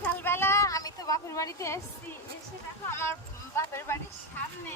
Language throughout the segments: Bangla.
বিকালবেলা আমি তো বাপের বাড়িতে এসেছি, এসে দেখো আমার বাপের বাড়ির সামনে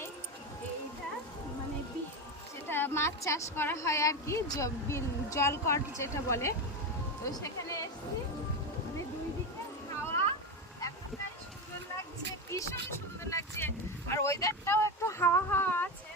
এইটা মানে যেটা মাছ চাষ করা হয় আর কি, জলকট যেটা বলে, তো সেখানে এসেছি। মানে দুই দিকে হাওয়া, এতটাই সুন্দর লাগছে, ভীষণ সুন্দর লাগছে। আর ওয়েদারটাও একটু হাওয়া হাওয়া আছে,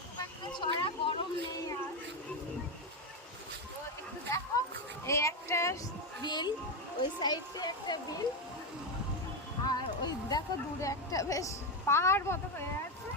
খুব একটা চড়া গরম নেই। আর তো একটু দেখো, এই একটা বিল, ওই সাইডে একটা বিল, আর ওই দেখো দূরে একটা বেশ পাহাড় মতো হয়ে আছে।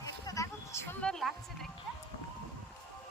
দিকটা দেখো কি সুন্দর লাগছে দেখতে,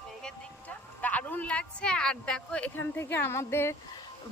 মেঘের দিকটা দারুণ লাগছে। আর দেখো এখান থেকে আমাদের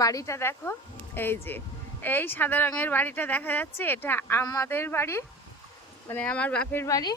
বাড়িটা দেখো, এই যে এই সাদা রঙের বাড়িটা দেখা যাচ্ছে, এটা আমাদের বাড়ি, মানে আমার বাপের বাড়ি।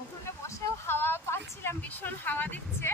ওখানে বসেও হাওয়া পাচ্ছিলাম, ভীষণ হাওয়া দিচ্ছে।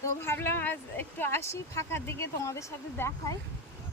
তো ভাবলাম আজ একটু আসি ফাঁকার দিকে, তোমাদের সাথে দেখাই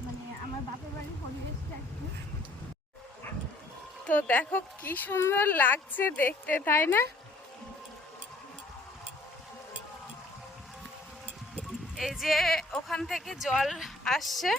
মানে আমার বাপের বাড়ির পরিবেশটা একটু। তো দেখো কি সুন্দর লাগছে দেখতে, তাই না? এই যে ওখান থেকে জল আসছে,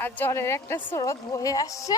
আর জলের একটা স্রোত বয়ে আসছে,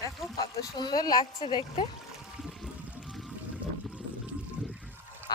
দেখো কত সুন্দর লাগছে দেখতে।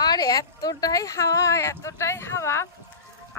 আর এতটাই হাওয়া, এতটাই হাওয়া।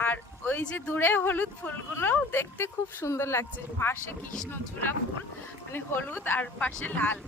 আর ওই যে দূরে হলুদ ফুলগুলো দেখতে খুব সুন্দর লাগছে, পাশে কৃষ্ণচূড়া ফুল মানে হলুদ আর পাশে লাল,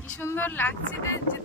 কি সুন্দর লাগছে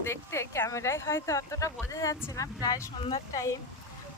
দেখতে। ক্যামেরায় হয়তো অতটা বোঝা যাচ্ছে না, প্রায় সন্ধ্যার টাইম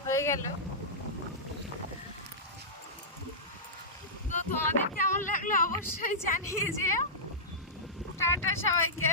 হয়ে গেল। তো তোমাদের কেমন লাগলো অবশ্যই জানিয়ে যেও। টাটা সবাইকে।